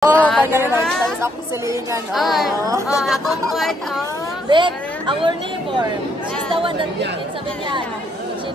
Pag-lunch sa akong silingan. Akong kuwan, Big, our neighbor. She's the one that did sa Binyan.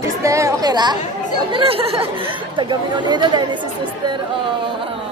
Sister, okay la? Okay la. Taga-Mingo nito dahil si sister.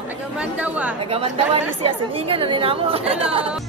Tagamandawa. Tagamandawa ni siya. Silingan na rin mo. Hello.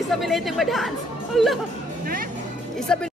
Isabel ito yung dance. Allah. Isabel.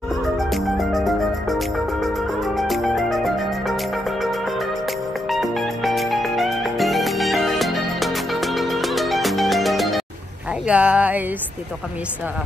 Hi guys, dito kami sa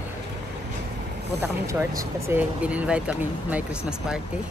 punta kami church kasi bin-invite kami may Christmas party.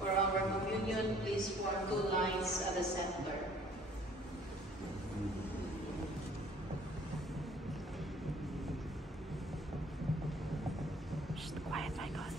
For our communion, please form 2 lines at the center. Just quiet, my God.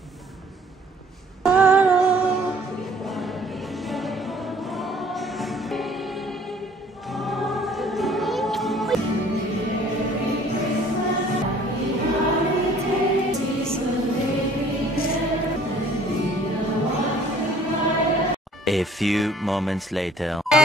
A few moments later. Hello!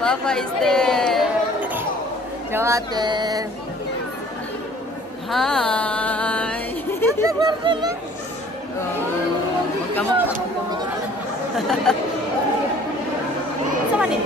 Papa is there. Yo, ate. Hi! Huwag ka mukha. Sama ni?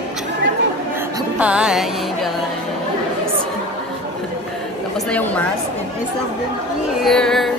Hi, guys. Tapos na yung mask. And I have them here.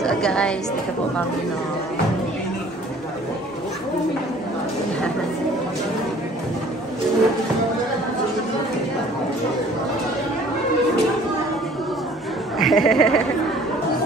So guys, dito po kami no.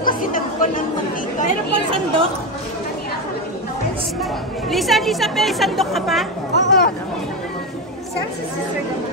Kasi nagpon ng mantika. Meron pang sandok? Lisa, may sandok ka pa? Oo. Saan si sister naman?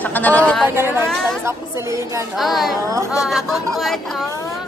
Saka na natin pag-lunch sa akong silingan. Akong kuwan,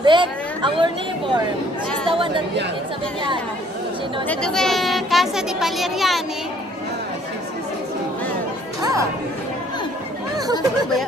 Big, our neighbor. She's the one that did sa Binyan. Dito ba Casa di Valeriani? Okay.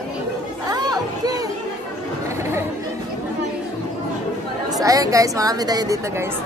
So, ayan guys, marami tayo dito guys.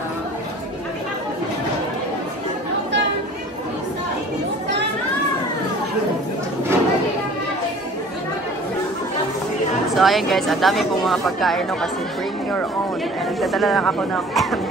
So, ayan guys, ang dami pong mga pagkain no, kasi bring your own. And nagdadala lang ako ng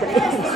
drinks.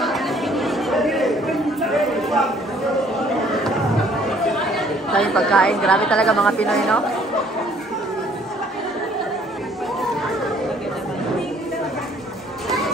Daming pagkain. Grabe talaga mga Pinoy, no?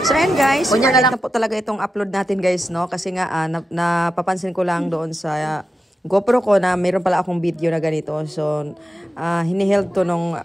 So, ayan guys. Kunya na lang po talaga itong upload natin guys, no? Kasi nga, napapansin ko lang doon sa GoPro ko na mayroon pala akong video na ganito. So, hiniheld to nung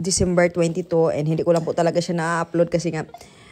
December 22 and hindi ko lang po talaga siya na-upload kasi nga,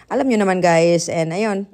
alam nyo naman guys. And ayun,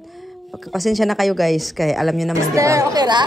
pasensya na kayo guys. Kaya alam nyo naman, di ba? Okay la?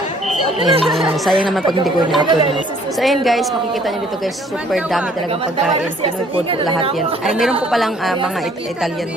Sayang naman pag hindi ko na-upload. No? So ayun guys, makikita nyo dito guys, super dami talagang pagkain. Pinoy food po lahat yan. Ay, meron po palang mga Italian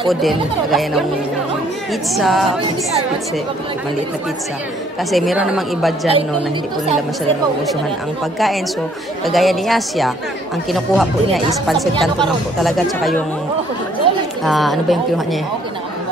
food din. Kagaya ng pizza, maliit na pizza. Kasi meron namang iba dyan no, na hindi po nila masyadong magugustuhan ang pagkain. So, kagaya ni Asia, ang kinukuha po niya is pancit canton lang po talaga. Tsaka yung, ano ba yung kinuha niya?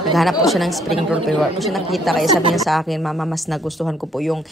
Naghanap po siya ng spring roll pero wala po siya nakita. Kaya sabi niya sa akin, Mama, mas nagustuhan ko po yung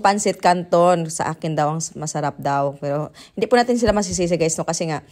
pancit canton. Sa akin daw, ang masarap daw. Pero hindi po natin sila masisisi guys. No? Kasi nga,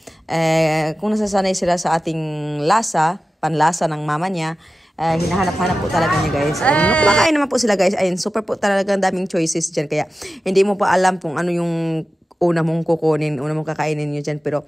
kung nasasanay sila sa ating panlasa ng mama niya, hinahanap-hanap po talaga niya guys. Kumakain naman po sila guys. Ayun, super po talagang daming choices dyan. Kaya hindi mo pa alam kung ano yung una mong kukunin, una mong kakainin nyo dyan. Pero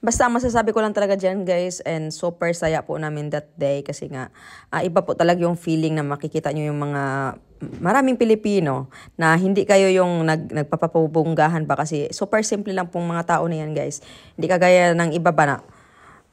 basta masasabi ko lang talaga dyan guys, and super saya po namin that day kasi nga iba po talaga yung feeling na makikita nyo yung mga maraming Pilipino na hindi kayo yung nagpapabunggahan pa kasi super simple lang pong mga tao na yan guys. Hindi kagaya ng iba ba na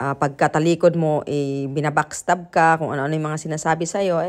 pagkatalikod mo, binabackstab ka, kung ano-ano yung mga sinasabi sa'yo,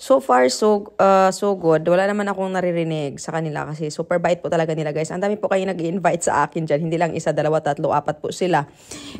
so far, so good. Wala naman akong naririnig sa kanila kasi super bait po talaga nila, guys. Ang dami po kayo nag-i-invite sa akin dyan. Hindi lang 1, 2, 3, 4 po sila.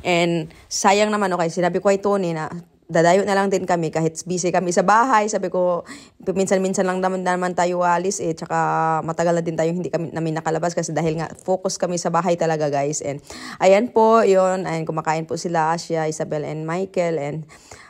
And sayang naman, okay, sinabi ko kay Tony na dadayo na lang din kami kahit busy kami sa bahay. Sabi ko, minsan-minsan lang naman tayo alis eh. Tsaka matagal na din tayo hindi kami namin nakalabas kasi dahil nga focus kami sa bahay talaga guys. And ayan po, yun. Ayan, kumakain po sila, Asya, Isabel, and Michael. And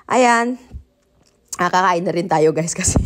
ayan, kakain na rin tayo guys kasi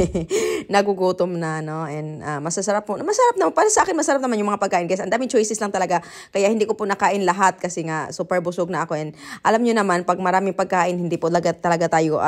nagugutom na, no? And masarap naman, para sa akin masarap naman yung mga pagkain guys. Ang daming choices lang talaga, kaya hindi ko po nakain lahat kasi nga super busog na ako. And alam nyo naman, pag maraming pagkain, hindi po talaga tayo,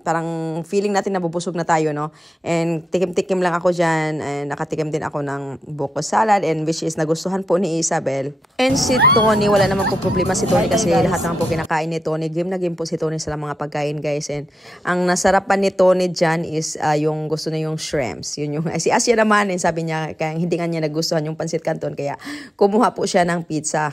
parang feeling natin nabubusog na tayo, no? And tikim-tikim lang ako dyan, and nakatikim din ako ng buko salad, and which is nagustuhan po ni Isabel. And si Tony, wala naman po problema si Tony kasi lahat naman po kinakain ni Tony. Game na game po si Tony sa mga pagkain guys. And ang nasarapan ni Tony dyan is yung gusto na yung shrimps. Yun yung, si Asya naman, sabi niya, kaya hindi nga niya nagustuhan yung pansit canton, kaya kumuha po siya ng pizza.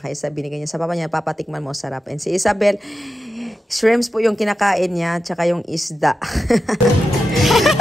Kaya binigay niya sa papa niya, papatikman mo, sarap. And si Isabel, shrimps po yung kinakain niya, tsaka yung isda.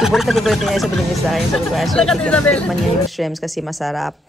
Paborito niya Isabel yung isda. Kaya sabi ko, tikman niya yung shrimps kasi masarap.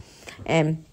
And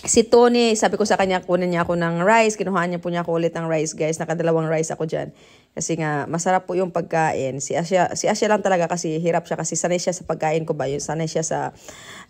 si Tony, sabi ko sa kanya, kunin niya ako ng rice. Kinuhaan niya po niya ako ulit ng rice, guys. Nakadalawang rice ako dyan. Kasi nga, masarap po yung pagkain. Si Asya lang talaga kasi hirap siya. Kasi sanay siya sa pagkain ko ba? Sanay siya sa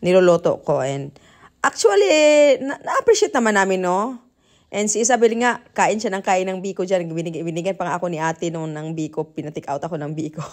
niloloto ko. And actually, na-appreciate naman namin, no? And si Isabel nga, kain siya ng kain ng biko dyan. Binigyan pa nga ako ni ate noon ng biko. Pinatik out ako ng biko.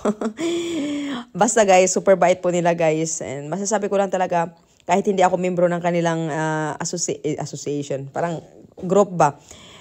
Basta guys, super bait po nila guys. And masasabi ko lang talaga, kahit hindi ako membro ng kanilang association, parang group ba.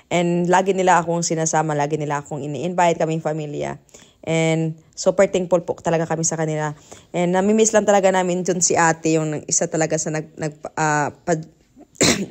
And lagi nila akong sinasama, lagi nila akong ini-invite kaming pamilya. And super thankful po talaga kami sa kanila. And namimiss lang talaga namin dun si ate, yung isa talaga sa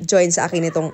join sa akin itong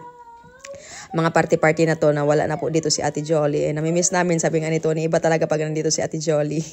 mga party-party na to, na wala na po dito si Ate Jolly. And namimiss namin, sabi nga nito, iba talaga pag nandito si Ate Jolly.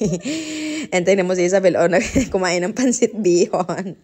And tignan mo si Isabel, kumain ng pansit bihon.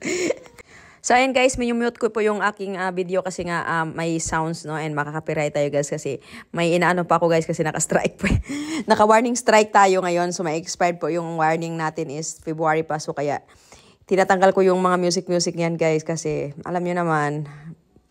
So ayan guys, mute ko po yung aking video kasi nga may sounds, no, and makaka-copyright tayo guys kasi may inaano pa ako guys kasi naka-strike po. Naka-warning strike tayo ngayon, so may expired po yung warning natin is February pa, so kaya tinatanggal ko yung mga music niyan guys kasi alam niyo naman,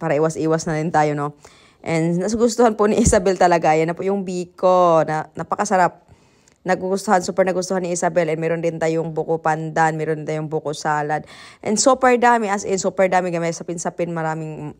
para iwas-iwas na din tayo, no. And nagustuhan po ni Isabel talaga, yan na po yung biko, napakasarap. Super nagustuhan ni Isabel, and meron din tayong buko pandan, meron din tayong buko salad. And super dami, as in super dami kami, sapin-sapin, maraming,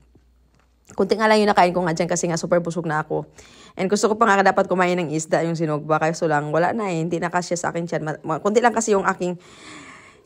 kunti nga lang yung nakain ko nga dyan kasi nga super busog na ako. And gusto ko pa nga dapat kumain ng isda, yung sinugba, kaso lang, wala na hindi na kasya sa akin dyan. Kunti lang kasi yung aking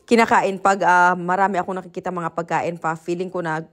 kinakain pag marami akong nakikita mga pagkain pa, feeling ko na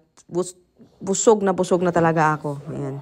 busog na talaga ako. Ayan.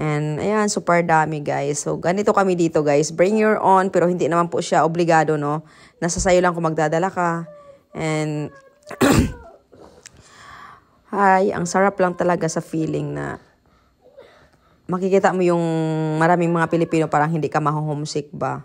And ayan, super dami guys. So ganito kami dito guys. Bring your own, pero hindi naman po siya obligado, no. Nasa sayo lang kung magdadala ka. And ay, ang sarap lang talaga sa feeling na makikita mo yung maraming mga Pilipino parang hindi ka maho-homesick ba.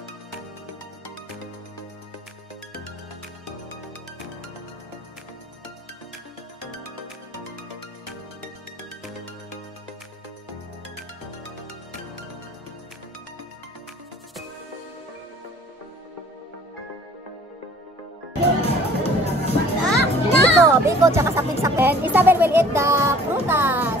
Biko, tsaka sapin-sapin. Isabel will eat the prutas.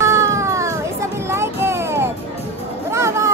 Wow! Isabel like it! Brava!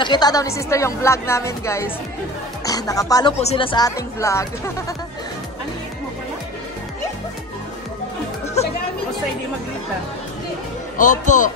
Nakita daw ni sister yung vlog namin guys. Nakapalo po sila sa ating vlog. Opo.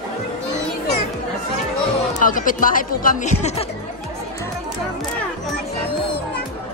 Oh, kapitbahay po kami.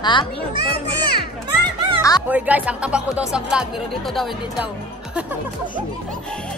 Ha? Hoy guys, ang taba ko daw sa vlog, pero dito daw, hindi daw.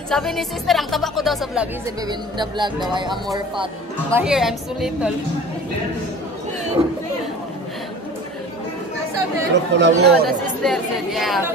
Sabi ni sister, ang taba ko daw sa vlog. He said, baby, in the vlog daw, I am more fat. But here, I'm so little. No, the sister said, yeah.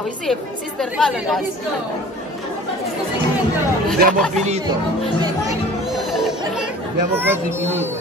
We see, sister followed us. Abbiamo finito. Abbiamo quasi finito.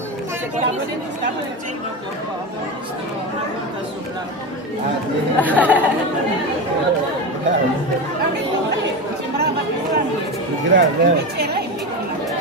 Grande, eh?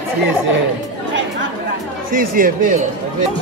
Sì, sì. Sì, sì, è vero, è vero.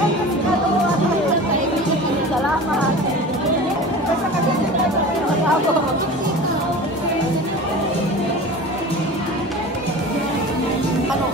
Ano?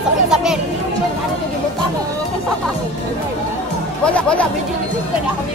Sapin-sapin. Ano yung gibuta mo? Wala. Medyo ni sister. Ako ni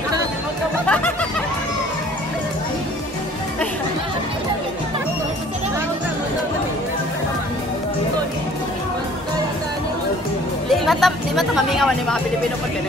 Di man mamingawan ng mga Pilipino po. Mga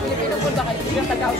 Pilipino po. Baka yung tagaw.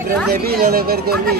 Prende vino le vergogni.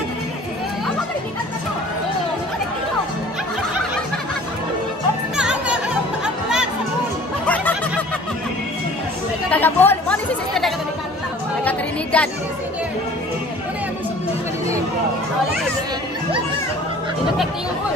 Tagabol, mo ni si sister taga Trinidad. Inakatiyo ko.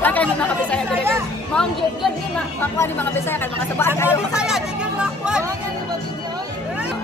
Kaya ni mga Bisaya dire. Maong gyud ni makuha ni mga Bisaya kay makasabaan kayo. Bisaya gyud makuha.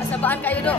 Sabaan kayo do.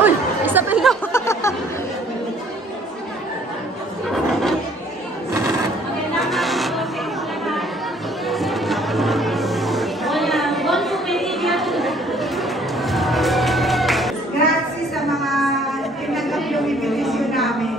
Uy, isa pa na. Grazie sa mga tinanggap yung invitation namin.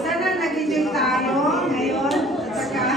Sana nag-enjoy tayo ngayon. At saka,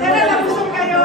sana nabusog kayo.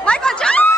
Michael Jackson!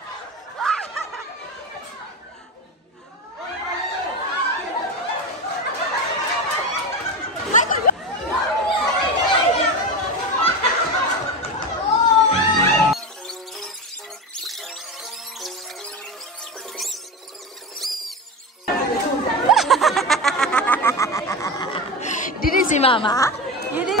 Did si Mama? You did.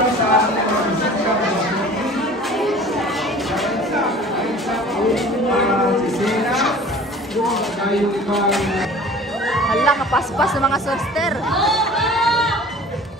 Hala, kapaspas ng mga sister.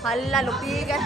Hala, lupigan.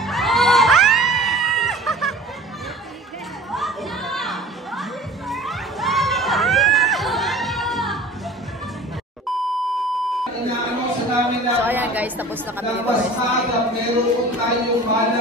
So ayan guys, tapos na kami dito guys.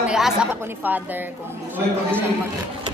Nag-aas up ako ni Father kung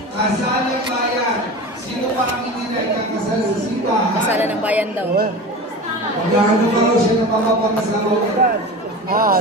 Kasalang bayan. Sino pa ang hindi na ikakasal sa simbahan? kasala ng bayan daw. Magkano ba raw siya ng makapangasawa?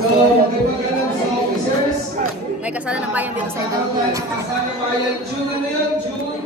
So, magkipagalang sa officers. May kasala ng bayan dito sa ito. Kasalang bayan, June ano yun? June?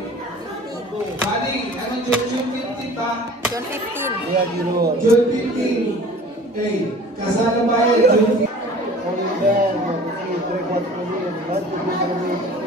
Bali, anong June? June 15 ba? June 15. June 15. Okay, kasalang bayan, June 15.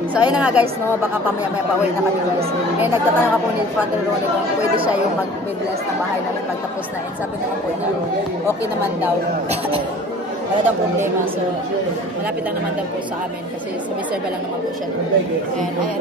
So ayun na nga guys, no, baka pamaya-maya pauwi na kami guys. Eh nagtatanong ako ni Father Ronnie kung pwede siya yung mag-bless na bahay namin pagtapos na. And sabi naman po niya, okay naman daw. Wala daw problema. So malapit lang naman daw po sa amin kasi sumiserve lang naman po siya. And ayan.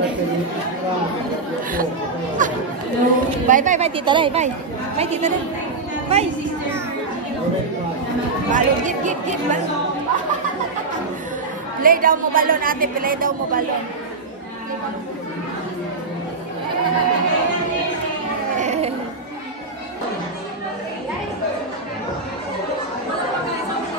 Bye, tita Lai. Bye. Bye, tita Lai. Bye. Balon, give, balon. Play daw mo balon, ate. Play daw mo balon.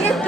Give.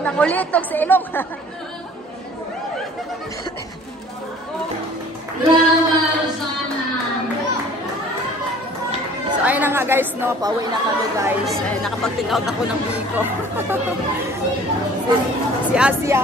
Nangulitog sa ilong. So ayun na nga guys, no, pauwi na kami guys. Ay, nakapag-take out ako ng biko. si Asia.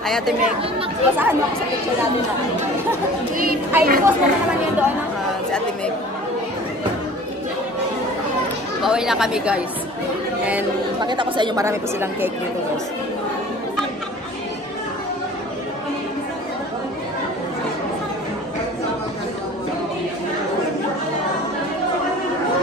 Ay, Ate Meg. Basahan mo ako sa picture natin. Ay, i-post mo na naman yun doon. Si Ate Meg. Pauwi na kami guys. And pakita ko sa inyo, marami po silang cake dito guys.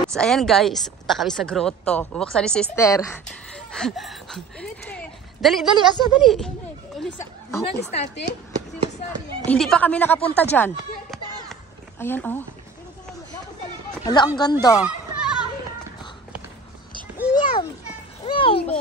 So ayan guys, punta kami sa grotto. Bubuksan ni sister. Dali, Asya, dali. Hindi pa kami nakapunta dyan. Ayan, oh. Hala, ang ganda.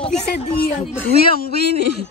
He said William, Winnie.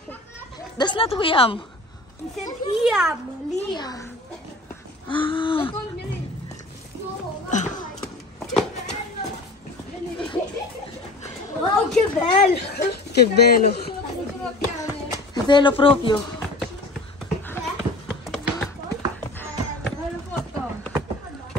That's not William. He said Liam. Ah. Oh, che bello. Che bello. Che bello proprio.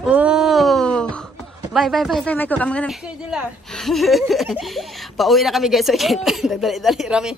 Oh. Bye. Michael, kami ganun. Pauwi na kami guys. So, dali, Rami.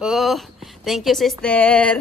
Oh, thank you, sister.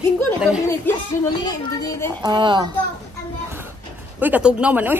Hinggo na kami ni Tias. Uy, katugnaw man, uy.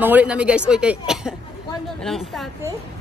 Mangulit nami guys, uy, kay...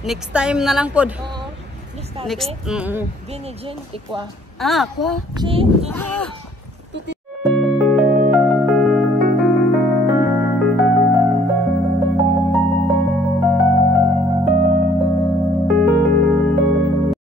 Next time na lang pod. Next, Bini Jen, ikwa. kwa. Si,